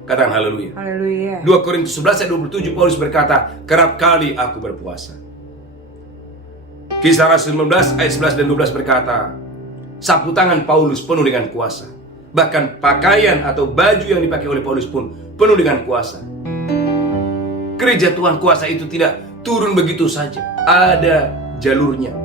Katakan haleluya. Haleluya. 2 Korintus 11 ayat 27 Paulus berkata, kerap kali aku berpuasa. Kisah Rasul 19 ayat 11 dan 12 berkata, sapu tangan Paulus penuh dengan kuasa. Bahkan pakaian atau baju yang dipakai oleh Paulus pun penuh dengan kuasa. Gereja Tuhan, kuasa itu tidak turun begitu saja. Ada jalurnya.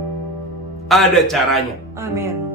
Ada caranya. Amin.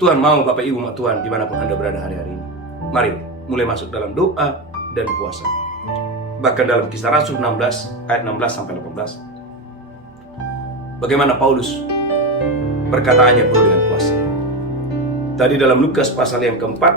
Tuhan mau Bapak Ibu umat Tuhan dimanapun Anda berada hari-hari ini. Mari mulai masuk dalam doa dan puasa. Bahkan dalam Kisah Rasul 16 ayat 16 sampai 18. Bagaimana Paulus perkataannya penuh dengan kuasa. Tadi dalam Lukas pasal yang keempat,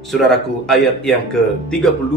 saudaraku, ayat yang ke-32,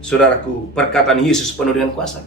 saudaraku, perkataan Yesus penuh dengan kuasa.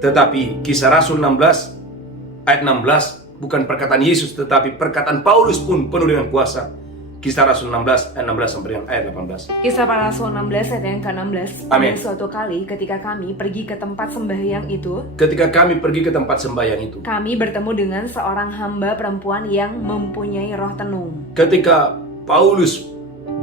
Tetapi Kisah Rasul 16 ayat 16 bukan perkataan Yesus, tetapi perkataan Paulus pun penuh dengan kuasa. Kisah Rasul 16 ayat 16 sampai dengan ayat 18. Kisah para Rasul 16 ayat yang ke-16. Amin. Pada suatu kali ketika kami pergi ke tempat sembahyang itu, Ketika kami pergi ke tempat sembahyang itu, kami bertemu dengan seorang hamba perempuan yang mempunyai roh tenung. ketika Paulus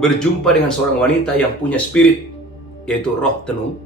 berjumpa dengan seorang wanita yang punya spirit, yaitu roh tenung,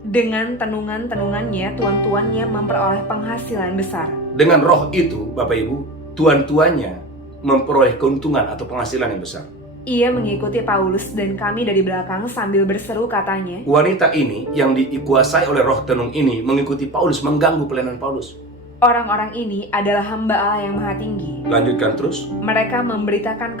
Dengan tenungan-tenungannya, tuan-tuannya memperoleh penghasilan besar. dengan roh itu, Bapak Ibu, tuan-tuannya memperoleh keuntungan atau penghasilan yang besar. Ia mengikuti Paulus dan kami dari belakang sambil berseru katanya, Wanita ini yang dikuasai oleh roh tenung ini mengikuti Paulus, mengganggu pelayanan Paulus. orang-orang ini adalah hamba Allah yang maha tinggi. Lanjutkan terus. Mereka memberitakan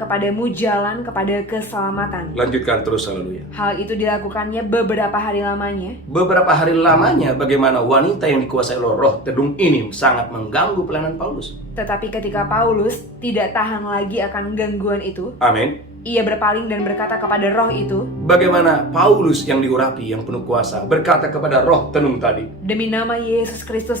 kepadamu jalan kepada keselamatan. Lanjutkan terus, haleluya. Hal itu dilakukannya beberapa hari lamanya. Beberapa hari lamanya bagaimana wanita yang dikuasai oleh roh tenung ini sangat mengganggu pelayanan Paulus. Tetapi ketika Paulus tidak tahan lagi akan gangguan itu, Amin. ia berpaling dan berkata kepada roh itu, Bagaimana Paulus yang diurapi, yang penuh kuasa, berkata kepada roh tenung tadi, demi nama Yesus Kristus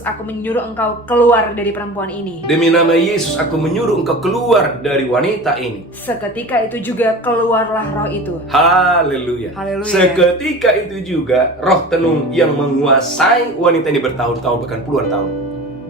aku menyuruh engkau keluar dari perempuan ini. demi nama Yesus aku menyuruh engkau keluar dari wanita ini. Seketika itu juga keluarlah roh itu. Haleluya. Haleluya. Seketika itu juga roh tenung yang menguasai wanita ini bertahun-tahun, bahkan puluhan tahun,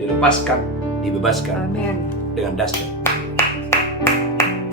dilepaskan, dibebaskan Amin. dengan dahsyat.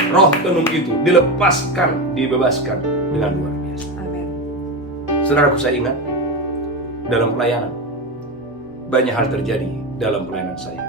Roh tenung itu dilepaskan, dibebaskan dengan luar biasa. Amin. Saudaraku, saya ingat dalam pelayanan banyak hal terjadi dalam pelayanan saya.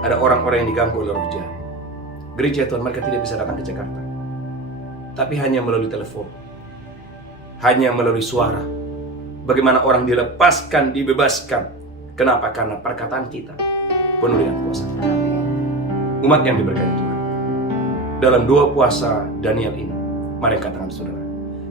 Ada orang-orang yang diganggu oleh roh jahat. Gereja Tuhan, mereka tidak bisa datang ke Jakarta, tapi hanya melalui telepon, hanya melalui suara. Bagaimana orang dilepaskan, dibebaskan. Kenapa? Karena perkataan kita penuh dengan kuasa. Amin. Umat yang diberkati Tuhan, dalam doa puasa Daniel ini, mari katakan saudara,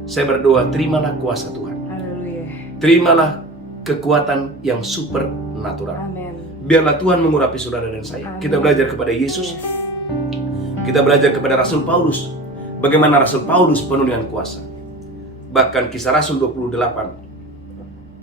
saya berdoa, terimalah kuasa Tuhan, Haleluya. terimalah kekuatan yang supernatural. Amin. Biarlah Tuhan mengurapi saudara dan saya. Amin. Kita belajar kepada Yesus, Yes. kita belajar kepada Rasul Paulus, bagaimana Rasul Paulus penuh dengan kuasa. Bahkan Kisah Rasul 28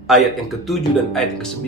ayat yang ke-7 dan ayat yang ke-9.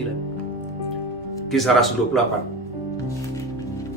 Kisah Rasul 28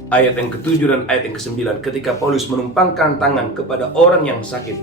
ayat yang ke-7 dan ayat yang ke-9, ketika Paulus menumpangkan tangan kepada orang yang sakit,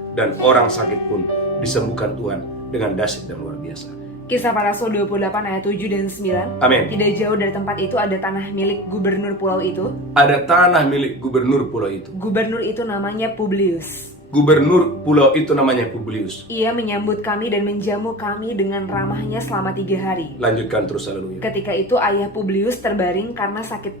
dan orang sakit pun disembuhkan Tuhan dengan dahsyat dan luar biasa. Kisah para Rasul 28 ayat 7 dan 9. Amin. Tidak jauh dari tempat itu ada tanah milik gubernur pulau itu. Ada tanah milik gubernur pulau itu. Gubernur itu namanya Publius. Gubernur pulau itu namanya Publius. Ia menyambut kami dan menjamu kami dengan ramahnya selama 3 hari. Lanjutkan terus, haleluya. Ketika itu ayah Publius terbaring karena sakit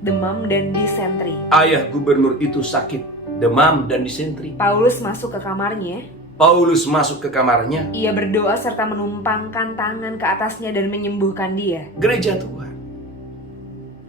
demam dan disentri. Ayah gubernur itu sakit demam dan disentri. Paulus masuk ke kamarnya. Paulus masuk ke kamarnya. Ia berdoa serta menumpangkan tangan ke atasnya dan menyembuhkan dia. Gereja Tuhan.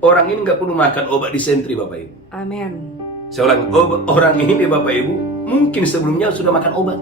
Orang ini nggak perlu makan obat disentri, Bapak Ibu. Amin. Saya ulang, orang ini Bapak Ibu mungkin sebelumnya sudah makan obat.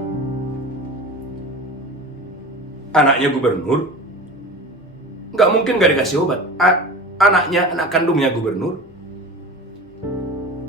Anaknya gubernur, nggak mungkin nggak dikasih obat. Anaknya, anak kandungnya gubernur.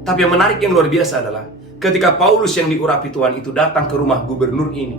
Tapi yang menarik, yang luar biasa adalah ketika Paulus yang diurapi Tuhan itu datang ke rumah gubernur ini.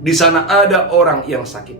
Di sana ada orang yang sakit.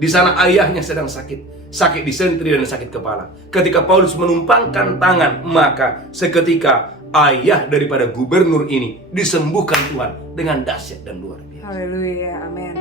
Di sana ayahnya sedang sakit. Sakit disentri dan sakit kepala. Ketika Paulus menumpangkan tangan, maka seketika ayah daripada gubernur ini disembuhkan Tuhan dengan dahsyat dan luar biasa. Haleluya, amin.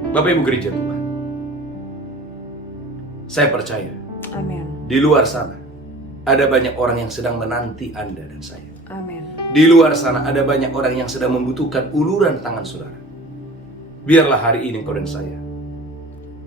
Bapak Ibu gereja Tuhan, saya percaya Amin. di luar sana ada banyak orang yang sedang menanti Anda dan saya. Amin. Di luar sana ada banyak orang yang sedang membutuhkan uluran tangan saudara. Biarlah hari ini kau dan saya,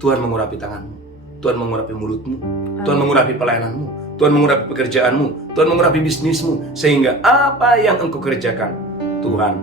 Tuhan mengurapi tanganmu, Tuhan mengurapi mulutmu, Tuhan mengurapi pelayananmu, Tuhan mengurapi pekerjaanmu, Tuhan mengurapi bisnismu, sehingga apa yang engkau kerjakan Tuhan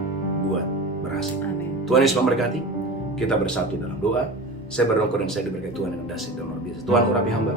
buat berhasil. Amin. Tuhan Yesus memberkati. Kita bersatu dalam doa. Saya berdoa dan saya diberkati Tuhan dengan dahsyat dan luar biasa. Tuhan urapi hamba,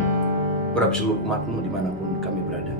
urapi seluruh umatmu dimanapun kami berada.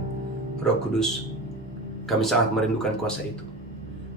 Roh Kudus, kami sangat merindukan kuasa itu.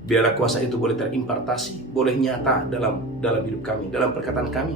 Biarlah kuasa itu boleh terimpartasi, boleh nyata dalam hidup kami, dalam perkataan kami.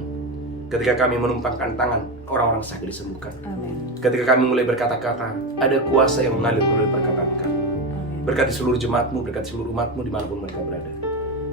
Ketika kami menumpangkan tangan, orang-orang sakit disembuhkan. Amin. Ketika kami mulai berkata-kata, ada kuasa yang mengalir melalui perkataan kami. Amin. Berkati seluruh jemaatmu, berkati seluruh umatmu dimanapun mereka berada.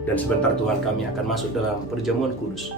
Dan sebentar Tuhan kami akan masuk dalam perjamuan kudus.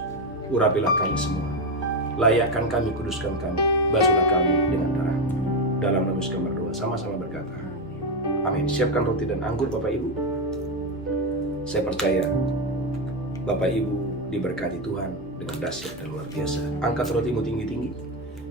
Urapilah kami semua. Layakkan kami, kuduskan kami. Basuhlah kami dengan darah. Dalam nama Yesus kami berdoa. Sama-sama berkata. Amin. Siapkan roti dan anggur Bapak Ibu. Saya percaya Bapak Ibu diberkati Tuhan dengan dahsyat dan luar biasa. Angkat rotimu tinggi-tinggi.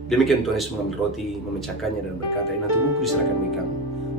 Demikian Tuhan Yesus mengambil roti, memecahkannya dan berkata, "Ini tubuhku diserahkan bagi kamu.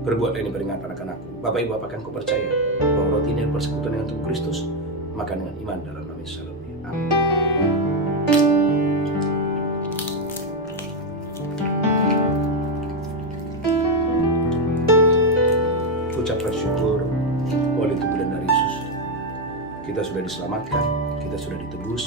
Berbuatlah ini peringatan akan aku." Bapak Ibu, apakah engkau percaya bahwa roti ini adalah persekutuan dengan tubuh Kristus? Makan dengan iman dalam nama Yesus. Amin. Ucapkan syukur oleh tubuh dan darah Yesus. Kita sudah diselamatkan, kita sudah ditebus,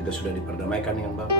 kita sudah diperdamaikan dengan Bapa.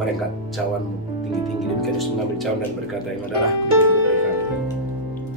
Merengkat cawanmu tinggi-tinggi, demikian Yesus mengambil cawan dan berkata, "Ini darahku diberi bagi kamu.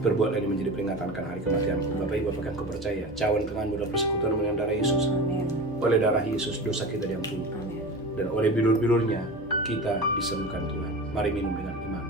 Berbuatlah ini menjadi peringatan akan hari kematianku." Bapak Ibu, apakah engkau percaya cawan tanganmu adalah persekutuan dengan darah Yesus? Amin. Oleh darah Yesus dosa kita diampuni, Amin. dan oleh bilur-bilurnya kita disembuhkan Tuhan. Mari minum dengan iman,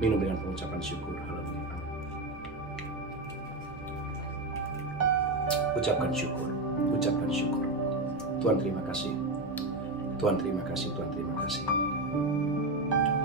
minum dengan pengucapan syukur. Haleluya. Ucapkan syukur, ucapkan syukur. Tuhan terima kasih, Tuhan terima kasih, Tuhan terima kasih.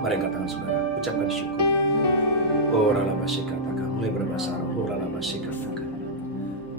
Mari angkat tangan saudara, ucapkan syukur. Oh rala basikataka, mulai berbahasa roh. Oh rala basikataka,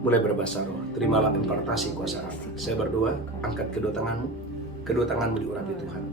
mulai berbahasa roh. Terimalah impartasi kuasa Allah. Saya berdoa, angkat kedua tanganmu diurapi Tuhan.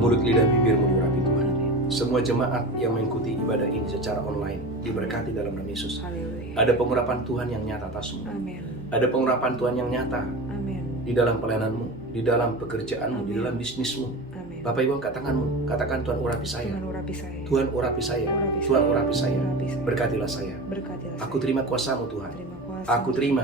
Mulut lidah bibirmu diurapi Tuhan. Semua jemaat yang mengikuti ibadah ini secara online diberkati dalam nama Yesus. Haleluya. Ada pengurapan Tuhan yang nyata atasmu. Amin. Ada pengurapan Tuhan yang nyata Amin. di dalam pelayananmu, di dalam pekerjaanmu, di dalam bisnismu. Amin. Bapak Ibu, angkat tanganmu, katakan, "Tuhan urapi saya. Tuhan urapi saya. Tuhan urapi saya. Urapi Tuhan saya. urapi saya. Urapi saya. Berkatilah saya. Berkatilah Aku saya. terima kuasa-Mu Tuhan. Terima kuasa. Aku terima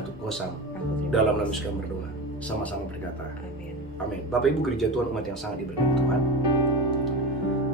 kuasa-Mu." Aku terima Dalam nama kuasa. Yesus kami berdoa. Sama-sama berkata, Amin. amin. Bapak Ibu gereja Tuhan, umat yang sangat diberkati Tuhan.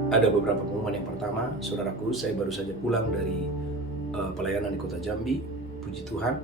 Ada beberapa pengumuman. Yang pertama, saudaraku, saya baru saja pulang dari pelayanan di kota Jambi. Puji Tuhan,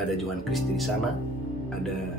ada Johan Kristi di sana, ada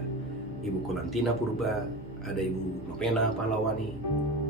Ibu Kolantina Purba, ada Ibu Mapena Pahlawani,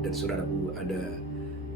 dan saudaraku ada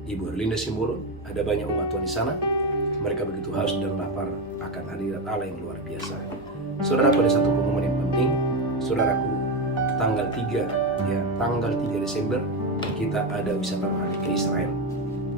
Ibu Herlinda Simbolo. Ada banyak umat Tuhan di sana. Mereka begitu haus dan lapar akan hadirat Allah yang luar biasa. Saudaraku, ada satu pengumuman yang penting. Saudaraku, tanggal 3 Desember kita ada wisata rohani ke Israel.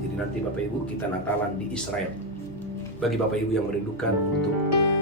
Jadi nanti Bapak Ibu kita Natalan di Israel. Bagi Bapak Ibu yang merindukan untuk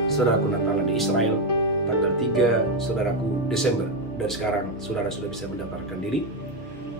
saudaraku Natalan di Israel tanggal 3 saudaraku Desember, dan sekarang saudara sudah bisa mendaftarkan diri.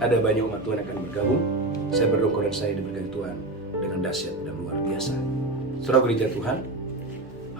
Ada banyak umat Tuhan yang akan bergabung. Saya berdoa dan saya diberkati Tuhan dengan dahsyat dan luar biasa. Saudara gereja Tuhan,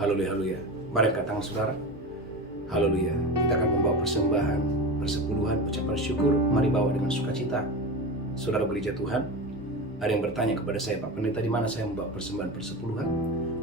haleluya, haleluya. Mari angkat tangan saudara. Haleluya. Kita akan membawa persembahan, persepuluhan, ucapan syukur. Mari bawa dengan sukacita. Saudara gereja Tuhan, ada yang bertanya kepada saya, "Pak Pendeta, di mana saya membawa persembahan persepuluhan?"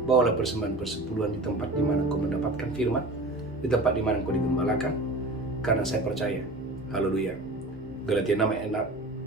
Bawalah persembahan persepuluhan di tempat di mana kau mendapatkan firman. di tempat di mana Engkau digembalakan, karena saya percaya, haleluya. Galatia 6 ayat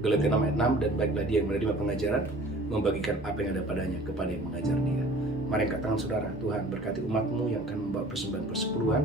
6, dan baiklah dia yang menerima pengajaran, membagikan apa yang ada padanya kepada yang mengajar dia. Mari angkat tangan saudara. Tuhan berkati umat-Mu yang akan membawa persembahan persepuluhan,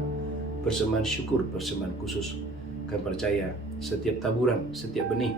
persembahan syukur, persembahan khusus. Kami percaya setiap taburan, setiap benih,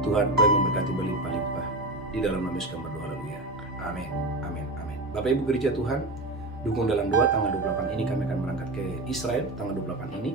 Tuhan Kau yang memberkati berlimpah-limpah. Di dalam nama Yesus kami berdoa, haleluya. Amin, amin, amin. Bapak Ibu gereja Tuhan, dukung dalam doa tanggal 28 ini kami akan berangkat ke Israel tanggal 28 ini.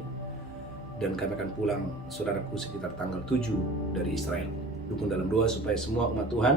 Dan kami akan pulang, saudaraku, sekitar tanggal 7 dari Israel. Dukung dalam doa supaya semua umat Tuhan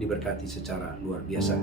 diberkati secara luar biasa.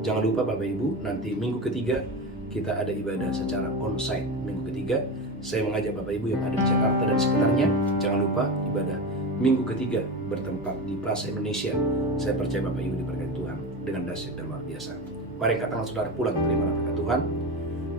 Jangan lupa Bapak Ibu, nanti minggu ketiga kita ada ibadah secara onsite. Minggu ketiga saya mengajak Bapak Ibu yang ada di Jakarta dan sekitarnya, jangan lupa ibadah minggu ketiga bertempat di Plaza Indonesia. Saya percaya Bapak Ibu diberkati Tuhan dengan dahsyat dan luar biasa. Mari angkat tangan saudara pulang terima berkat Tuhan.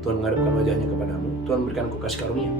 Tuhan menghadapkan wajahnya kepadamu, Tuhan memberikan Engkau kasih karunia,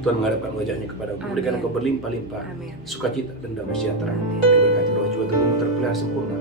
Tuhan menghadapkan wajahnya kepadamu, memberikan Engkau berlimpah-limpah sukacita dan damai sejahtera. Diberkati roh jiwa tubuhmu terpelihara sempurna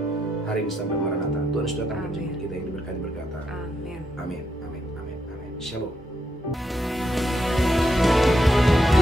hari ini sampai Maranatha. Tuhan sudah datang menjemput kita yang diberkati berkata amin, amin, amin, amin, amin. Shalom.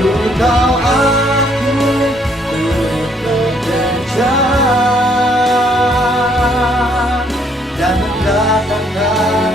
Engkau aku bekerja dan mendatangkan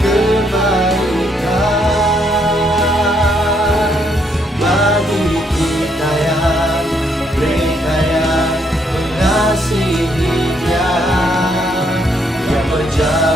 kebaikan bagi kita yang mereka yang mengasihinya, yang berjalan